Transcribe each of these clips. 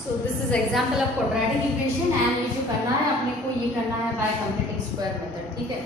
So this is example of quadratic equation and ये जो करना है अपने को, ये करना है बाय कंप्लीटिंग स्क्वायर मेथड। ठीक है,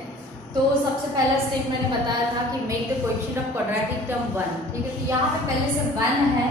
तो सबसे पहला स्टेप मैंने बताया था कि make the coefficient of quadratic term 1। ठीक है, तो यहाँ पे पहले से 1 है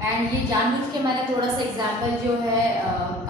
एंड ये जानबूझ के मैंने थोड़ा सा एग्जाम्पल जो है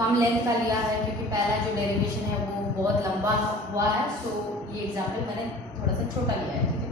कम लेंथ का लिया है, क्योंकि पहला जो डेरिवेशन है वो बहुत लंबा हुआ है। सो ये एग्जाम्पल मैंने थोड़ा सा छोटा लिया है। ठीक है,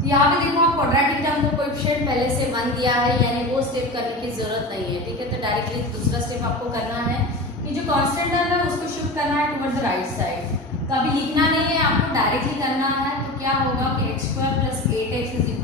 तो यहाँ पे देखो आप क्वाड्रेटिक टर्म का कोएफिशिएंट पहले से 1 दिया है, यानी वो स्टेप करने की जरूरत नहीं है। ठीक है, तो डायरेक्टली दूसरा स्टेप आपको करना है कि जो कांस्टेंट टर्म है उसको शिफ्ट करना है टुवर्ड्स द राइट साइड। तो अभी लिखना नहीं है, आपको डायरेक्टली करना है। तो क्या होगा कि x² + 8x =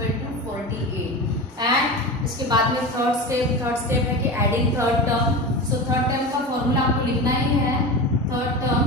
48 एंड इसके बाद में थर्ड स्टेप है कि adding third term. So third term का फॉर्मूला आपको लिखना ही है, third term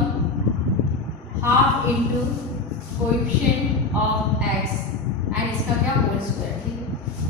half into coefficient of x and इसका क्या होल स्क्वायर। ठीक है,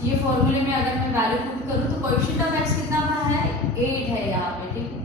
ये फॉर्मूले में अगर मैं वैल्यू पुट करूं तो कोएफिशिएंट ऑफ x कितना है, 8 है यहाँ पे। ठीक है,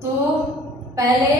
तो पहले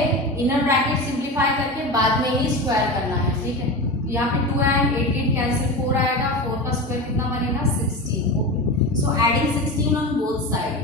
इनर ब्रैकेट सिंप्लीफाई करके बाद में ही स्क्वायर करना है। ठीक है, यहाँ पे 2 एंड 8 कैंसिल, 4 आएगा, 4 का स्क्वायर कितना बनेगा, 16। Okay, so adding 16 on both side.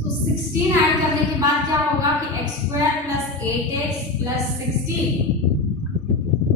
तो 16 ऐड करने के बाद क्या होगा कि x² + 8x + 16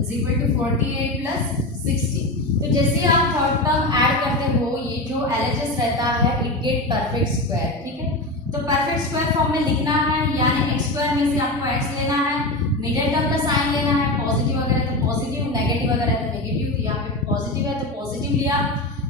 = 48 + 16। तो जैसे आप थर्ड टर्म ऐड करते हो, ये जो LHS रहता है इट गेट परफेक्ट स्क्वायर। ठीक है, तो परफेक्ट स्क्वायर फॉर्म में लिखना है, यानी x² में से आपको x लेना है, मिडिल टर्म का साइन लेना है, पॉजिटिव अगर है तो पॉजिटिव, नेगेटिव अगर है तो नेगेटिव। तो यहाँ पे पॉजिटिव है तो पॉजिटिव लिया।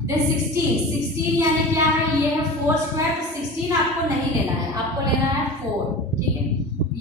देन 16 यानी क्या है, ये है 4²। तो 16 आपको नहीं लेना है, आपको लेना है 4। ठीक है,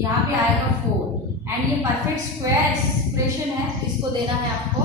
यहाँ पे आएगा 4 एंड ये परफेक्ट स्क्वायर एक्सप्रेशन है, तो इसको देना है आपको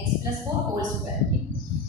x + 4 होल स्क्वायर। ठीक,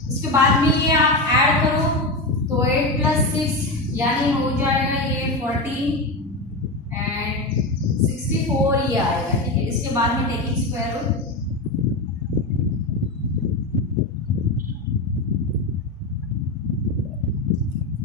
इसके बाद में ये आप ऐड करो तो 8 + 6 यानी हो जाएगा ये 14 एंड 64 ये आएगा। ठीक है, इसके बाद में टेकिंग स्क्वायर रूट,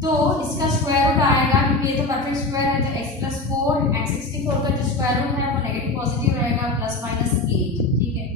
तो इसका स्क्वायर रूट आएगा, क्योंकि ये तो परफेक्ट स्क्वायर है, तो x + 4 एंड 64 का जो स्क्वायर रूट है वो नेगेटिव पॉजिटिव रहेगा, ±8। ठीक है,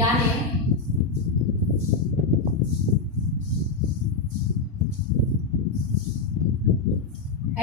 यानी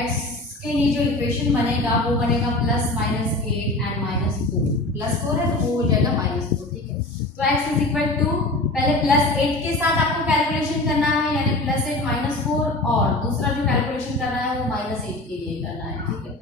x के लिए जो इक्वेशन बनेगा वो बनेगा +−8 एंड -4। +4 है तो वो हो जाएगा -4। ठीक है, तो x = पहले +8 के साथ आपको कैलकुलेशन करना है, यानी +8 -4, और दूसरा जो कैलकुलेशन करना है वो -8 के लिए करना है। ठीक है,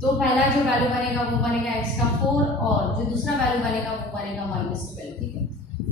तो पहला जो वैल्यू बनेगा वो बनेगा x का 4 और जो दूसरा वैल्यू बनेगा वो बनेगा -12। ठीक है,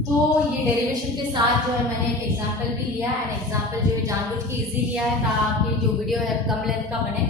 तो ये डेरिवेशन के साथ जो है मैंने एक एग्जांपल भी लिया है, एग्जांपल जो है जानबूझ के इजी लिया है ताकि जो वीडियो है कम लेंथ का बने।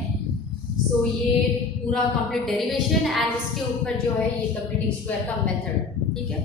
सो ये पूरा कंप्लीट डेरिवेशन एंड उसके ऊपर जो है ये कंप्लीटिंग स्क्वायर का मेथड। ठीक है,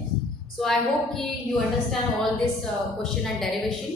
so I hope कि you understand all this question and derivation.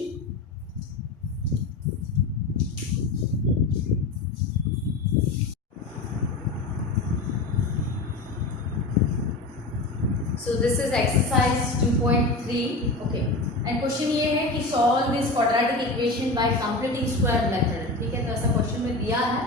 So this is exercise 2.3. okay, and question ये है कि solve this quadratic equation by completing square method। ठीक है, तो ऐसा क्वेश्चन में दिया है।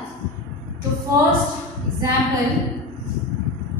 तो first example,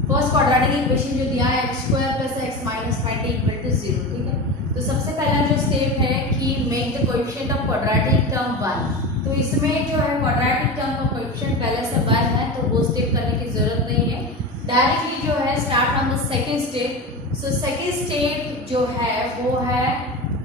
first quadratic equation जो दिया है x² + x - 20 = 0। ठीक है, तो सबसे पहला जो स्टेप है कि make the coefficient of quadratic term 1। तो इसमें जो है क्वाड्रेटिक टर्म का कोएफिशिएंट पहले से 1 है, तो वो स्टेप करने की जरूरत नहीं है, डायरेक्टली जो है start from the second step. So second step जो है वो है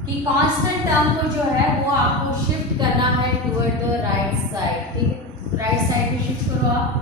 कि कांस्टेंट टर्म को जो है वो आपको शिफ्ट करना है टुवर्ड द राइट साइड। ठीक है, राइट साइड में शिफ्ट करो आप,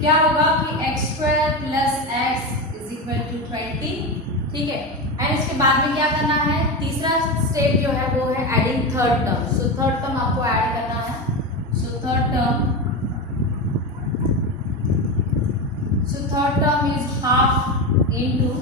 क्या होगा कि x² + x = 20। ठीक है, एंड इसके बाद में क्या करना है, तीसरा स्टेप जो है वो है adding third term. So third term आपको ऐड करना है। So third term is half into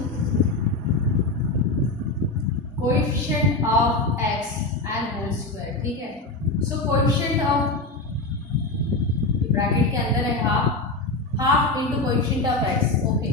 coefficient of x and whole square. ठीक है, सो कोएफिशिएंट ऑफ ब्रैकेट के अंदर है half into coefficient of x। Okay,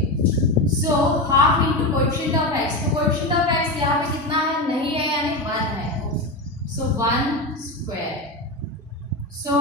so half into coefficient of x, तो coefficient of x यहाँ पे कितना है, नहीं है, यानी 1 है। सो 1², सो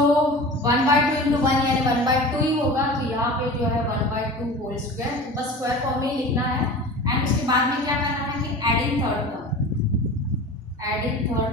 1/2 इनटू 1 यानी 1/2 ही होगा, तो यहाँ पे जो है 1/2 होल स्क्वायर, बस स्क्वायर फॉर्म में ही लिखना है एंड उसके बाद में क्या करना है कि adding third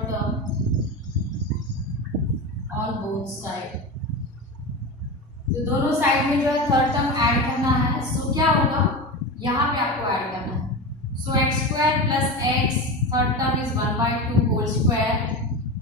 term on both side. तो दोनों साइड में जो है थर्ड टर्म ऐड करना है। सो क्या होगा, यहाँ पे आपको ऐड करना है। So x square plus x third term is 1/2 whole square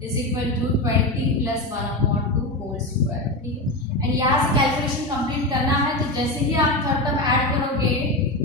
is equal to 20 plus 1/2 whole square. ठीक है, एंड यहाँ से कैलकुलेशन कंप्लीट करना है। तो जैसे ही आप थर्ड टर्म ऐड करोगे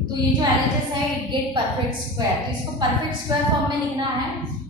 तो ये जो एलएचएस है इट गेट परफेक्ट स्क्वायर। तो इसको परफेक्ट स्क्वायर फॉर्म में लिखना है,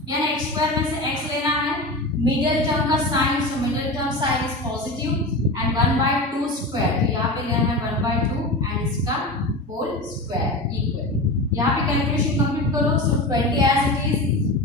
यानी एक्स स्क्वायर में से एक्स लेना है, मिडिल टर्म का sign, so middle term sign is positive and 1/2 square. तो यहाँ पे लेना है 1/2 एंड इसका होल स्क्वायर इक्वल। यहाँ पे कैलकुलेशन कंप्लीट करो। सो 20 एज इट इज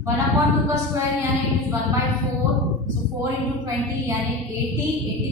1/2 का स्क्वायर यानी इट इज 1/4। सो 4 into 20 यानी 80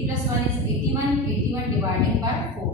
plus 1 is 81 dividing by 4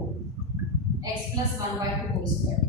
x plus 1/2 whole square.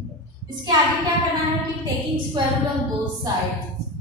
इसके आगे क्या करना है कि taking square root on both side.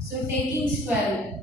So taking square root,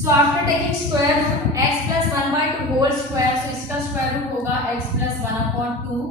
so after taking square root x plus 1/2 whole square, so इसका square root होगा x plus 1/2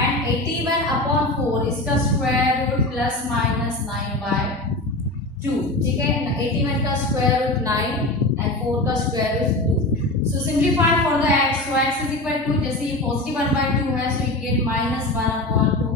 and 81/4 इसका square root plus minus 9/2। ठीक है, 81 का स्क्वायर रूट 9 एंड 4 का square root 2। So simplify for the x, so x is equal to, जैसे ये positive 1/2 है so it get minus 1/2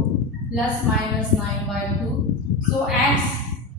plus minus 9/2। So x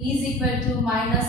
is equal to minus,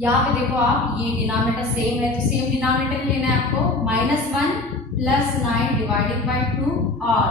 यहाँ पे देखो आप ये डिनोमिनेटर सेम है तो सेम डिनोमिनेटर लेना है आपको, -1 प्लस 9 डिवाइडिंग बाय 2 और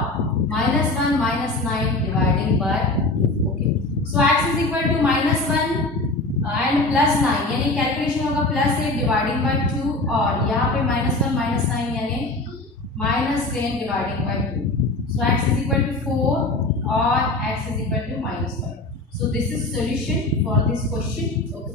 -1 minus 9 dividing by 2। Okay, so x is equal to -1 and plus 9 यानी कैलकुलेशन होगा +8 डिवाइडिंग बाय 2 और यहाँ पे -1 माइनस 9 यानी -10 dividing by 2। So x is equal to 4 और x is equal to -5। So this is solution for this question. Okay,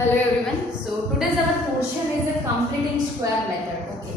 hello everyone, so today's our portion is a completing square method. Okay,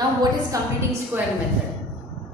now what is completing square method?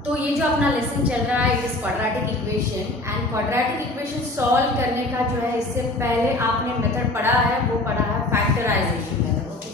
तो ये जो अपना lesson चल रहा है it is quadratic equation and quadratic equation solve करने का जो है इससे पहले आपने मेथड पढ़ा है, वो पढ़ा है फैक्टराइजेशन मेथड। ओके,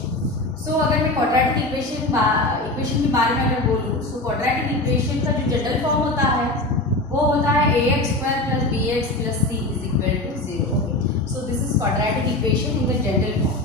सो अगर मैं क्वाड्रेटिक इक्वेशन के बारे में अगर बोलूँ, सो क्वाड्रेटिक इक्वेशन का जो जनरल फॉर्म होता है वो होता है ax square plus bx plus c is equal to 0। So this is quadratic equation in the general form.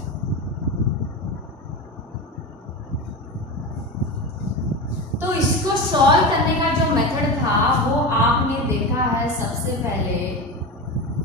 तो इसको सॉल्व करने का जो मेथड था वो आपने देखा है सबसे पहले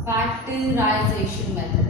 फैक्टराइजेशन मेथड।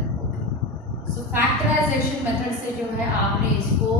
सो फैक्टराइजेशन मेथड से जो है आपने इसको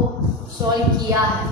सॉल्व किया है।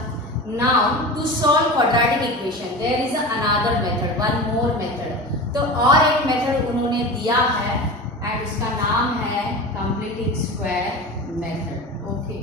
Now to solve quadratic equation there is another method, one more method. तो और एक मेथड उन्होंने दिया है एंड उसका नाम है completing square method. Okay,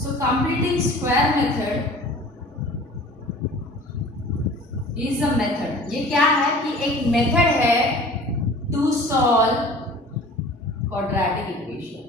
so completing square method is a method. ये क्या है कि एक मेथड है टू सॉल्व क्वाड्रेटिक इक्वेशन।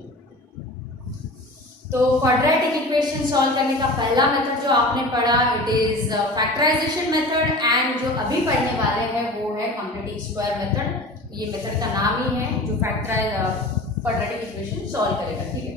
तो क्वाड्रेटिक इक्वेशन सॉल्व करने का पहला मेथड जो आपने पढ़ा it is factorization method and जो अभी पढ़ने वाले हैं वो है कंप्लीटिंग स्क्वायर मेथड। ये मेथड का नाम ही है जो क्वाड्रेटिक इक्वेशन सॉल्व करेगा। ठीक है,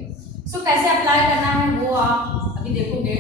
सो कैसे अप्लाई करना है वो आप अभी देखोगे।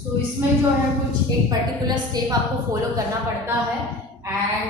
सो इसमें जो है कुछ एक पर्टिकुलर स्टेप आपको फॉलो करना पड़ता है एंड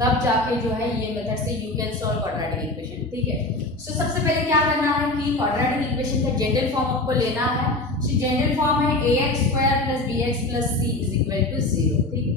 तब जाके जो है ये मेथड से you can solve quadratic equation. ठीक है, सो सबसे पहले क्या करना है कि क्वाड्रेटिक इक्वेशन का जनरल फॉर्म आपको लेना है। सो जनरल फॉर्म है ax square plus bx plus c is equal to 0। ठीक है,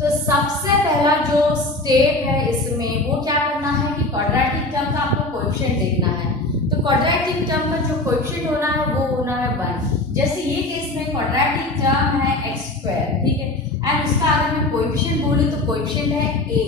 तो सबसे पहला जो स्टेप है इसमें वो क्या करना है कि क्वाड्रेटिक टर्म का आपको कोएफिशिएंट देखना है। तो क्वाड्रेटिक टर्म का जो कोएफिशिएंट होना है वो होना है 1। जैसे ये केस में क्वाड्रेटिक टर्म है x स्क्वायर। ठीक है, एंड उसका अगर मैं कोएफिशिएंट बोलूं तो कोएफिशिएंट है a।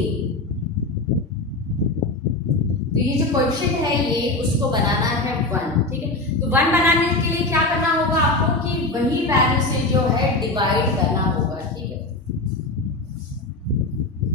तो ये जो कोएफिशिएंट है ये उसको बनाना है 1। ठीक है, तो 1 बनाने के लिए क्या करना होगा आपको कि वही वैल्यू से जो है डिवाइड करना होगा।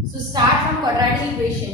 So start from quadratic equation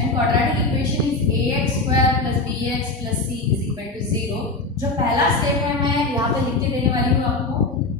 and quadratic equation is ax square plus bx plus c is equal to 0। जो पहला स्टेप है मैं यहाँ पे लिख के देने वाली हूँ आपको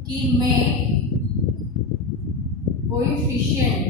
कि मैं कोएफिशिएंट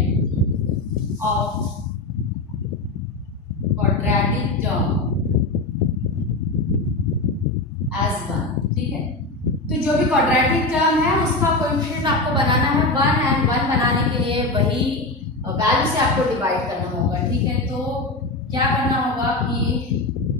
भी क्वाड्रेटिक टर्म है उसका कोएफिशिएंट आपको बनाना है 1 एंड 1 बनाने के लिए वही वैल्यू से आपको डिवाइड करना होगा, ठीक है। तो क्या करना होगा कि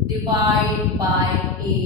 divide by a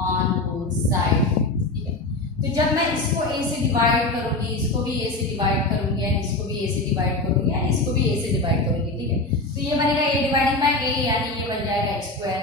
on both side, ठीक है। तो जब मैं इसको a से डिवाइड करूंगी, इसको भी a से डिवाइड करूंगी एंड इसको भी a से डिवाइड करूंगी एंड इसको भी a से डिवाइड करूंगी, ठीक है। तो ये बनेगा a डिवाइडिंग बाय a, यानी ये बन जाएगा x स्क्वायर,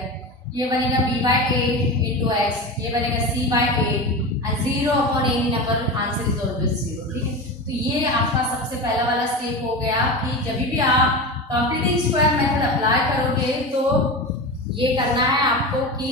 ये बनेगा b by a into x, ये बनेगा c by a and 0 upon any number, answer is always 0, ठीक है। तो ये आपका सबसे पहला वाला स्टेप हो गया कि जब भी आप कंप्लीटिंग स्क्वायर मेथड अप्लाई करोगे तो ये करना है आपको कि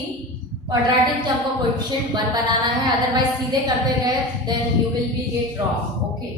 क्वाड्रेटिक टर्म का कोएफिशिएंट 1 बनाना है, अदरवाइज सीधे करते गए then you will be get wrong, okay.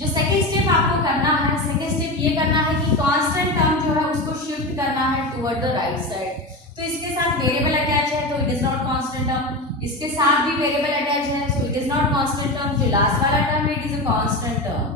जो सेकंड स्टेप आपको करना है, सेकंड स्टेप ये करना है कि कांस्टेंट टर्म जो है उसको शिफ्ट करना है टुवर्ड द राइट साइड। तो इसके साथ वेरिएबल अटैच है तो it is not constant term, इसके साथ भी वेरिएबल अटैच है so it is not constant term. जो लास्ट वाला टर्म है it is a constant term,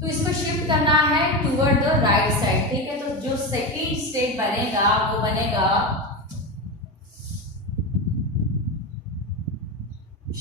तो इसको शिफ्ट करना है टुवर्ड द राइट साइड, ठीक है। तो जो सेकंड स्टेप बनेगा वो बनेगा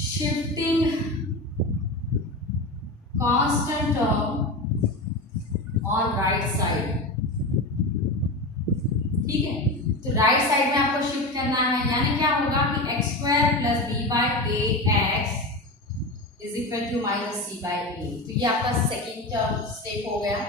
shifting constant term on right side, ठीक है। तो राइट साइड में आपको शिफ्ट करना है, यानी क्या होगा कि x square plus b by a x is equal to minus c by a। तो ये आपका सेकंड टर्म स्टेप हो गया।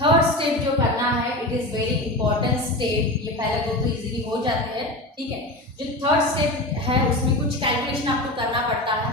थर्ड स्टेप जो करना है it is very important step, ये पहले दो तो इजीली हो जाते हैं, ठीक है। जो थर्ड स्टेप है उसमें कुछ कैलकुलेशन आपको करना पड़ता है।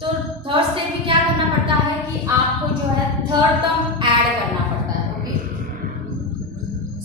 तो थर्ड स्टेप में क्या करना पड़ता है कि आपको जो है थर्ड टर्म ऐड करना पड़ता है, okay.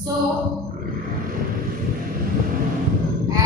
So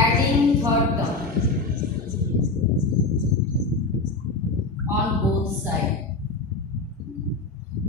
adding third term on both side,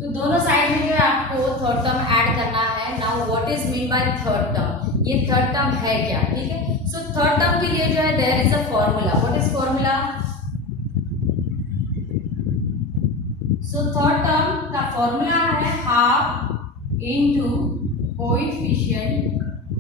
तो दोनों साइड में जो है आपको थर्ड टर्म ऐड करना है। Now what is mean by third term, ये थर्ड टर्म है क्या, ठीक है। सो थर्ड टर्म के लिए जो है there is a formula, what is formula. So third term का फॉर्मूला है half into coefficient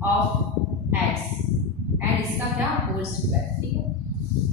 of x and इसका क्या होल स्क्वायर, ठीक है।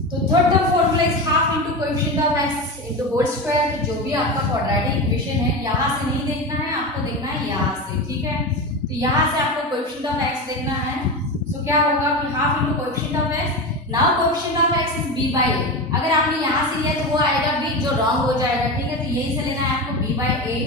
तो third term formula is half into coefficient of x into whole square. तो जो भी आपका क्वाड्रेटिक इक्वेशन है यहाँ से नहीं देखना है, आपको देखना है यहाँ से, ठीक है। तो यहाँ से आपको कोएफिशिएंट ऑफ x देखना है। सो क्या होगा कि half into coefficient of x, now coefficient of x is b by a। अगर आपने यहाँ से लिया तो वो आएगा b, जो रॉन्ग हो जाएगा, ठीक है। तो यही से लेना है आपको b बाय a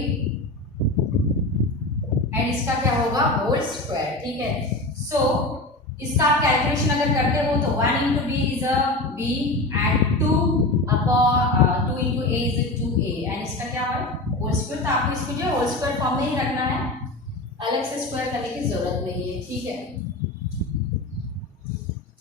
एंड इसका क्या होगा होल स्क्वायर, ठीक है। सो इसका आप कैलकुलेशन अगर करते हो तो 1 into b is a b and 2 upon 2 into a is 2a and इसका क्या है होल स्क्वायर। तो आपको इसको जो होल स्क्वायर फॉर्म में ही रखना है, अलग से स्क्वायर करने की जरूरत नहीं है, ठीक है।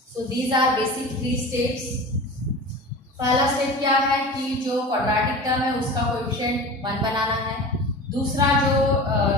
So these are basic 3 steps. पहला स्टेप क्या है कि जो क्वाड्रेटिक टर्म है उसका कोएफिशिएंट 1 बनाना है। दूसरा जो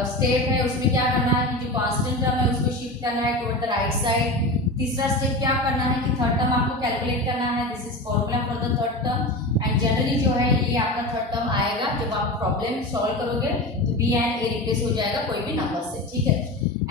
स्टेप है उसमें क्या करना है कि जो कांस्टेंट टर्म है उसको शिफ्ट करना है टुवर्ड द राइट साइड। तीसरा स्टेप क्या करना है कि थर्ड टर्म आपको कैलकुलेट करना है, this is formula for the third term and generally जो है ये आपका थर्ड टर्म आएगा जब आप प्रॉब्लम सॉल्व करोगे तो बी एंड ए रिप्लेस हो जाएगा कोई भी नंबर से, ठीक है।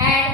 एंड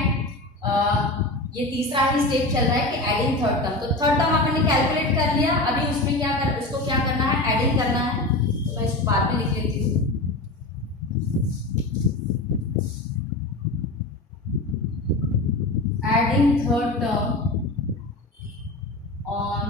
ये तीसरा ही स्टेप चल रहा है कि एडिंग थर्ड टर्म। तो थर्ड टर्म आपने कैलकुलेट कर लिया, अभी उसमें उसको क्या करना है एडिंग करना है। तो मैं इसको बाद में लिख लेती हूँ। Adding third term on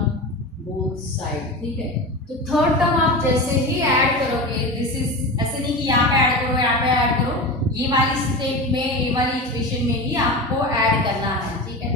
both side, ठीक है। तो थर्ड टर्म आप जैसे ही ऐड करोगे, दिस इज ऐसे नहीं कि यहाँ पे ऐड करो यहाँ पे ऐड करो, ये वाली स्टेप में ये वाली इक्वेशन में ही आपको ऐड करना है, ठीक है।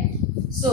So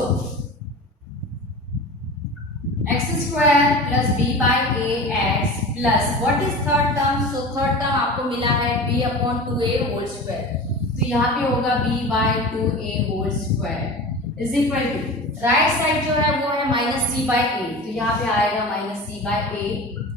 x square plus b by a x plus what is third term. So third term आपको मिला है b upon 2a whole square. तो यहाँ पे होगा b by 2a whole square is equal to right side जो है वो है माइनस c बाय a। तो यहाँ पे आएगा minus c by a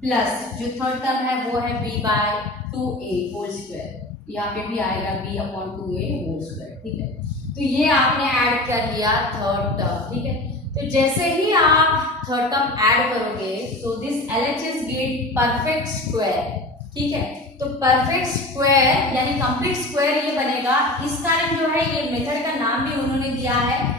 plus जो थर्ड टर्म है वो है b by 2a whole square, यहाँ पे भी आएगा b upon 2a whole square, ठीक है। तो ये आपने ऐड कर लिया थर्ड टर्म, ठीक है। तो जैसे ही आप थर्ड टर्म ऐड करोगे तो this LHS gate perfect square, ठीक है। तो परफेक्ट स्क्वायर यानी कंप्लीट स्क्वायर ये बनेगा। इस कारण जो है ये मेथड का नाम भी उन्होंने दिया है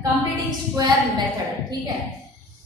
कंप्लीटिंग स्क्वायर मेथड, ठीक है।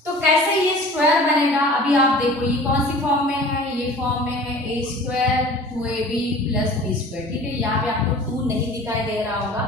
तो कैसे ये स्क्वायर बनेगा, अभी आप देखो ये कौन सी फॉर्म में है, ये फॉर्म में है a square 2ab plus b square, ठीक है। यहाँ पे आपको 2 नहीं दिखाई दे रहा होगा,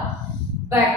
but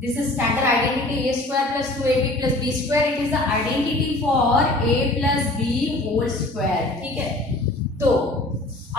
this is standard identity a square plus 2ab plus b square, it is the identity for a plus b whole square, ठीक है। तो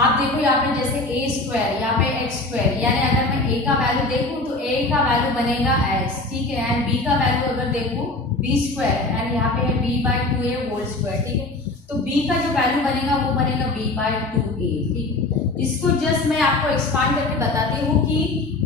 आप देखो यहाँ पे जैसे a स्क्वायर, यहाँ पे x स्क्वायर, यानी अगर मैं a का वैल्यू देखूं तो a का वैल्यू बनेगा x, ठीक है, एंड b का वैल्यू अगर देखूं b स्क्वायर, एंड यहाँ पे है b/2a होल स्क्वायर, ठीक है। तो b का जो वैल्यू बनेगा वो बनेगा b/2a, ठीक है। इसको जस्ट मैं आपको एक्सपांड करके बताती हूँ कि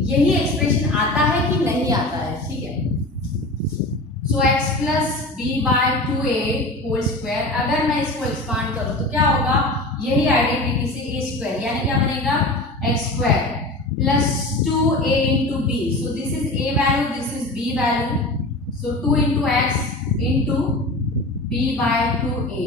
यही एक्सप्रेशन आता है कि नहीं आता है, ठीक है। So x plus b/2a whole square, अगर मैं इसको एक्सपांड करूँ तो क्या होगा, यही आइडेंटिटी से a स्क्वायर, यानी क्या बनेगा x square plus 2a into b, so this is a value, this is b value, so 2 into x into b/2a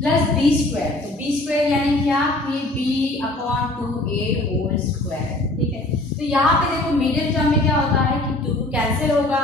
plus b square, तो b स्क्वायर यानी क्या कि b/2a होल स्क्वायर, ठीक है। तो यहाँ पे देखो मिडिल टर्म में क्या होता है कि 2 कैंसिल होगा,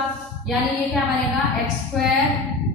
यानी ये क्या बनेगा x स्क्वायर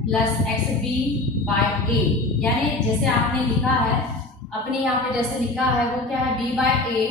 प्लस xb/a, यानी जैसे आपने लिखा है अपने यहाँ पे जैसे लिखा है वो क्या है b/a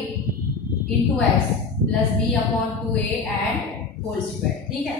into x plus b/2a and whole square, ठीक है।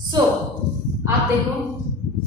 सो आप देखो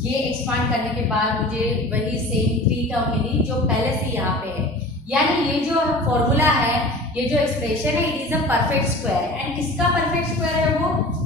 ये एक्सपांड करने के बाद मुझे वही सेम 3 टर्म मिली जो पहले से यहाँ पे है, यानी ये जो फॉर्मूला है, ये जो एक्सप्रेशन है, it is a perfect square, and किसका परफेक्ट स्क्वायर है,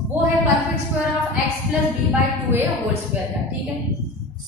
वो है perfect square of x plus b/2a whole square का, ठीक है।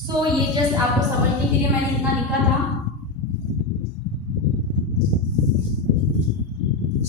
सो ये जस्ट आपको समझने के लिए मैंने इतना लिखा था।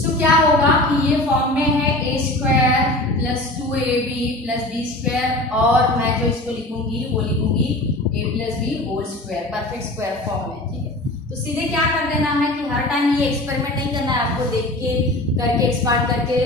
सो क्या होगा कि ये फॉर्म में है a square plus 2ab plus b square, और मैं जो इसको लिखूंगी वो लिखूंगी a plus b whole square, perfect square form में, ठीक है। तो सीधे क्या कर देना है कि हर टाइम ये एक्सपेरिमेंट नहीं करना है, आपको देख के करके एक्सपांड करके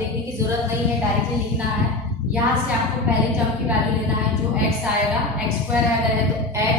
देखने की जरूरत नहीं है, डायरेक्टली लिखना है। यहाँ से आपको पहले टर्म की वैल्यू लेना है, जो x आएगा, x स्क्वायर अगर है तो x,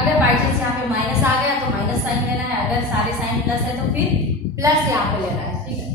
अगर बाई चांस यहाँ पे माइनस आ गया तो माइनस साइन लेना है, अगर सारे साइन प्लस है तो फिर प्लस यहाँ पे लेना है, ठीक है।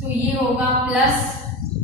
तो ये होगा प्लस,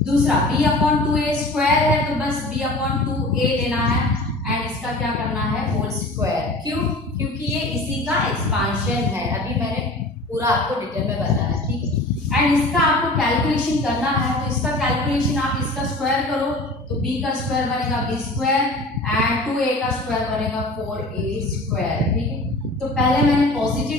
दूसरा b/2a स्क्वायर है तो बस b/2a लेना है, एंड इसका क्या करना है होल स्क्वायर, क्यों, क्योंकि ये इसी का एक्सपांशन है, अभी मैंने पूरा आपको डिटेल में बताया, ठीक है। एंड इसका आपको कैलकुलेशन करना है, तो इसका कैलकुलेशन आप इसका स्क्वायर करो तो b का स्क्वायर बनेगा b स्क्वायर एंड 2a का स्क्वायर बनेगा 4a स्क्वायर, ठीक है। तो पहले मैंने पॉजिटिव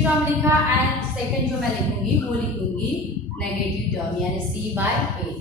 टर्म लिखा एंड सेकंड जो मैं लिखूंगी वो लिखूंगी नेगेटिव टर्म, यानी c/a,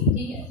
ठीक है।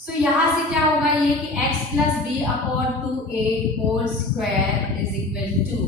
सो यहाँ से क्या होगा ये कि x plus b/2a whole square is equal to,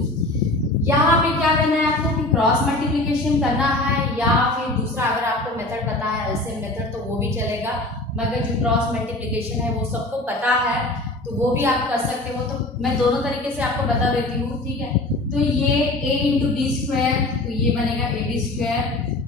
यहाँ पे क्या करना है आपको कि क्रॉस मल्टीप्लिकेशन करना है, या फिर दूसरा अगर आपको मेथड पता है एलसीएम मेथड तो वो भी चलेगा, मगर जो क्रॉस मल्टीप्लिकेशन है वो सबको पता है तो वो भी आप कर सकते हो, तो मैं दोनों तरीके से आपको बता देती हूँ, ठीक है। तो ये a इंटू बी स्क्वायर, तो ये बनेगा ab square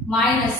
minus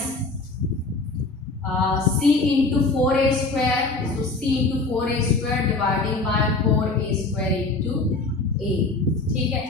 c into 4a square, so c into 4a square dividing by 4a square into a, ठीक है।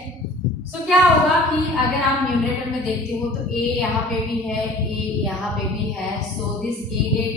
सो क्या होगा कि अगर आप न्यूमरेटर में देखते हो तो a यहाँ पे भी है, a यहाँ पे भी है, so this a get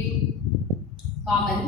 common,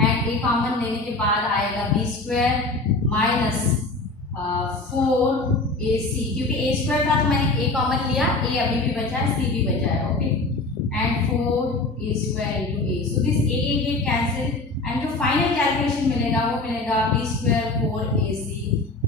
and a common लेने के बाद आएगा b स्क्वायर माइनस 4ac, क्योंकि a स्क्वायर था तो मैंने a कॉमन लिया, a अभी भी बचा है, c भी बचा है, okay, and 4a square into a, so this a get cancel, and जो फाइनल कैलकुलेशन मिलेगा वो मिलेगा b square 4ac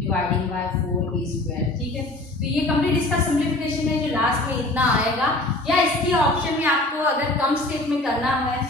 dividing bye 4a square, ठीक है। तो ये कंप्लीट इसका सिंप्लीफिकेशन है जो लास्ट में इतना आएगा, या इसके ऑप्शन में आपको अगर कम स्टेप में करना है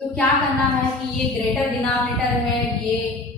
तो क्या करना है कि ये ग्रेटर डिनोमिनेटर है, ये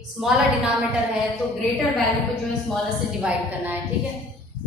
स्मॉलर डिनोमिनेटर है, तो ग्रेटर वैल्यू को जो है स्मॉलर से डिवाइड करना है, ठीक है।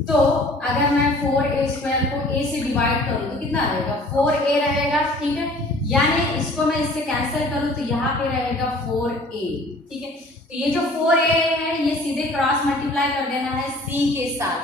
तो अगर मैं 4a स्क्वायर को a से डिवाइड करूँ तो कितना रहेगा 4a रहेगा, ठीक है, यानी इसको मैं इससे कैंसिल करूँ तो यहाँ पे रहेगा 4a, ठीक है। तो ये जो 4a है ये सीधे क्रॉस मल्टीप्लाई कर देना है c के साथ,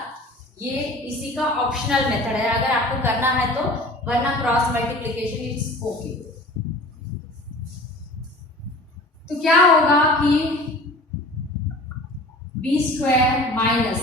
ये इसी का ऑप्शनल मेथड है अगर आपको करना है तो, वरना क्रॉस मल्टीप्लिकेशन इट्स ओके। तो क्या होगा कि b स्क्वायर माइनस,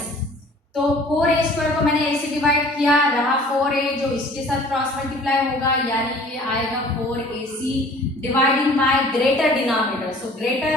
तो 4a स्क्वायर को मैंने a से डिवाइड किया, रहा 4a जो इसके साथ क्रॉस मल्टीप्लाई होगा, यानी ये आएगा 4ac dividing bye greater denominator, so greater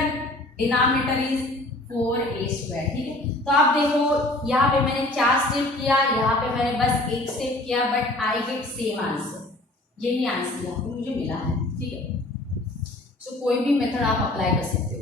denominator is 4a², ठीक है। तो आप देखो यहाँ पे मैंने 4 स्टेप किया, यहाँ पे मैंने बस 1 स्टेप किया, but I get same answer. यही आंसर यहाँ पे मुझे मिला है, ठीक है। सो कोई भी मेथड आप अप्लाई कर सकते हो।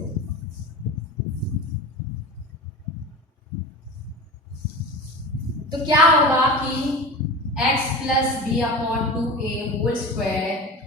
तो क्या होगा कि x + b/2a²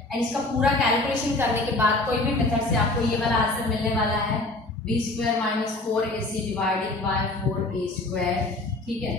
एंड इसका पूरा कैलकुलेशन करने के बाद कोई भी मेथड से आपको ये वाला आंसर मिलने वाला है b² - 4ac divided by 4a², ठीक है।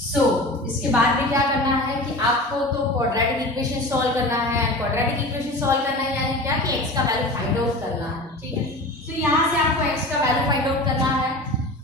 सो इसके बाद में क्या करना है कि आपको तो क्वाड्रेटिक इक्वेशन सॉल्व करना है। क्वाड्रेटिक इक्वेशन सॉल्व करना है यानी क्या कि x का वैल्यू फाइंड आउट करना है, ठीक है। तो यहाँ से आपको x का वैल्यू फाइंड आउट करना है,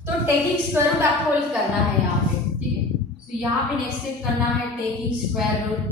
तो टेकिंग स्क्वायर रूट आपको करना है यहाँ पे, ठीक है। तो यहाँ पे नेक्स्ट स्टेप करना है taking square root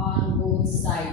on both side.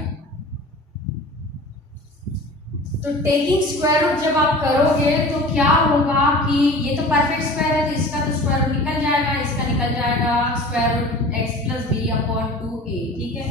तो टेकिंग स्क्वायर रूट जब आप करोगे तो क्या होगा कि ये तो परफेक्ट स्क्वायर है, तो इसका तो स्क्वायर रूट निकल जाएगा, इसका निकल जाएगा स्क्वायर रूट x + b/2a, ठीक है।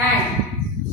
एंड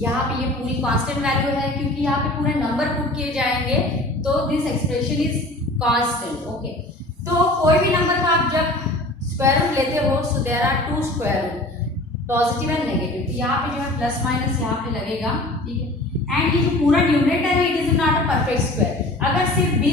यहाँ पे ये पूरी कांस्टेंट वैल्यू है क्योंकि यहाँ पे पूरे नंबर पुट किए जाएंगे, तो this expression is constant, okay. तो कोई भी नंबर का आप जब स्क्वायर रूट लेते हो, so there are 2 square root, positive and negative. तो यहाँ पे जो है प्लस माइनस यहाँ पे लगेगा, ठीक है। एंड ये जो पूरा न्यूमरेटर है it is not a perfect square. अगर सिर्फ b²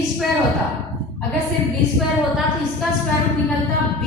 होता तो इसका स्क्वायर रूट निकलता b,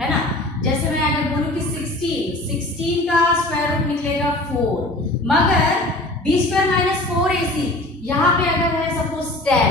है ना। जैसे मैं अगर बोलूं कि 16 का स्क्वायर रूट निकलेगा 4, मगर b² - 4ac यहाँ पे अगर है सपोज 10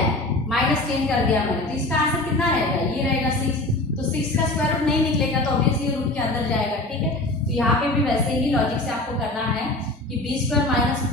-10 कर दिया मैंने, तो इसका आंसर कितना रहेगा, ये रहेगा 6। तो 6 का स्क्वायर रूट नहीं निकलेगा, तो ऑब्वियसली रूट के अंदर जाएगा, ठीक है। तो यहाँ पे भी वैसे ही लॉजिक से आपको करना है कि b² -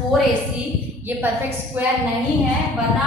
4ac ये परफेक्ट स्क्वायर नहीं है, वरना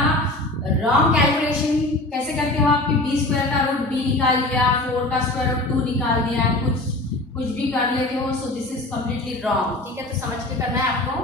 रॉन्ग कैलकुलेशन कैसे करते हो आप कि b² का रूट b निकाल लिया, 4 का स्क्वायर रूट 2 निकाल दिया, कुछ भी कर लेते हो। सो दिस इज कम्प्लीटली रॉन्ग, ठीक है। तो समझ के करना है आपको।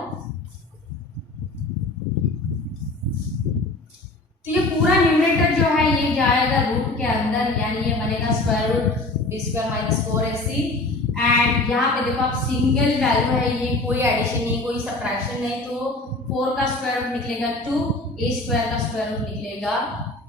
तो ये पूरा न्यूमरेटर जो है ये जाएगा रूट के अंदर, यानी ये बनेगा square root b² - 4ac। And यहाँ पे देखो आप सिंगल वैल्यू है, ये कोई एडिशन नहीं, कोई सब्ट्रैक्शन नहीं, तो 4 का स्क्वायर रूट निकलेगा 2, a² का स्क्वायर रूट निकलेगा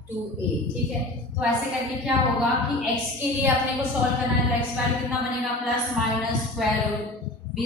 2a, ठीक है। तो ऐसे करके क्या होगा कि x के लिए अपने को सॉल्व करना है, तो x वैल्यू कितना बनेगा plus minus square root b² -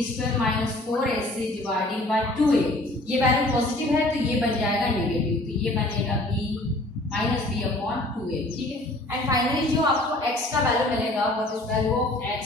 4ac dividing by 2a। ये वैल्यू पॉजिटिव है तो ये बन जाएगा नेगेटिव, तो ये बनेगा b-b/2a, ठीक है। एंड फाइनली जो आपको x का वैल्यू मिलेगा what is value of x,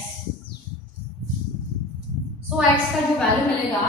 so x का जो वैल्यू मिलेगा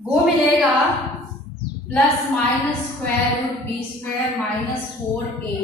वो मिलेगा plus minus square root b² - 4a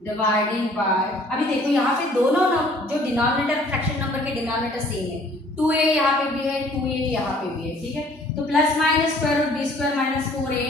dividing by, अभी देखो यहाँ पे दोनों जो डिनोमिनेटर फ्रैक्शन नंबर के डिनोमिनेटर सेम है, 2a यहाँ पे भी है, 2a यहाँ पे भी है, ठीक है। तो plus minus square root b² - 4a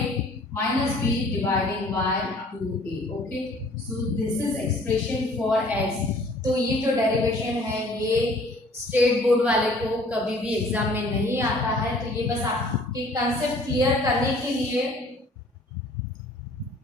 minus b dividing by 2a, okay. So this is expression for x। तो ये जो डेरिवेशन है ये स्टेट बोर्ड वाले को कभी भी एग्जाम में नहीं आता है, तो ये बस आपके कंसेप्ट क्लियर करने के लिए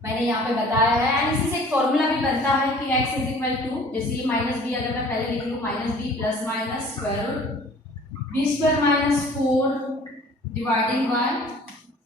मैंने यहाँ पे बताया है। एंड इसी से एक फॉर्मूला भी बनता है कि x इज इक्वल टू, जैसे ये -b अगर मैं पहले लिख लूँ -b plus minus square root b² - 4 dividing by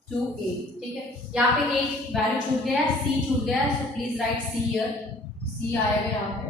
2a, ठीक है। यहाँ पे एक वैल्यू छूट गया है, c छूट गया है, so please right c here, c आएगा यहाँ पे,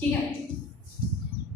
ठीक है।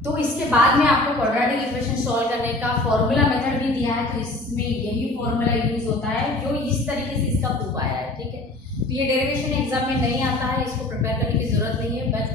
तो इसके बाद में आपको क्वाड्रेटिक इक्वेशन सॉल्व करने का फॉर्मूला मेथड भी दिया है, तो इसमें यही फॉर्मूला यूज होता है जो इस तरीके से इसका प्रूफ आया है, ठीक है। तो ये डेरिवेशन एग्जाम में नहीं आता है, इसको प्रिपेयर करने की जरूरत नहीं है, बस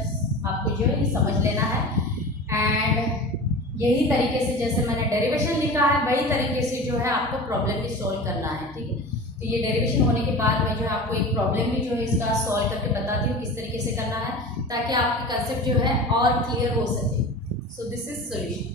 आपको जो है समझ लेना है। एंड यही तरीके से जैसे मैंने डेरिवेशन लिखा है वही तरीके से जो है आपको प्रॉब्लम भी सॉल्व करना है, ठीक है। तो ये डेरिवेशन होने के बाद मैं जो है आपको एक प्रॉब्लम भी जो है इसका सॉल्व करके बताती हूँ किस तरीके से करना है, ताकि आपकी कंसेप्ट जो है और क्लियर हो सके। सो दिस इज सॉल्यूशन।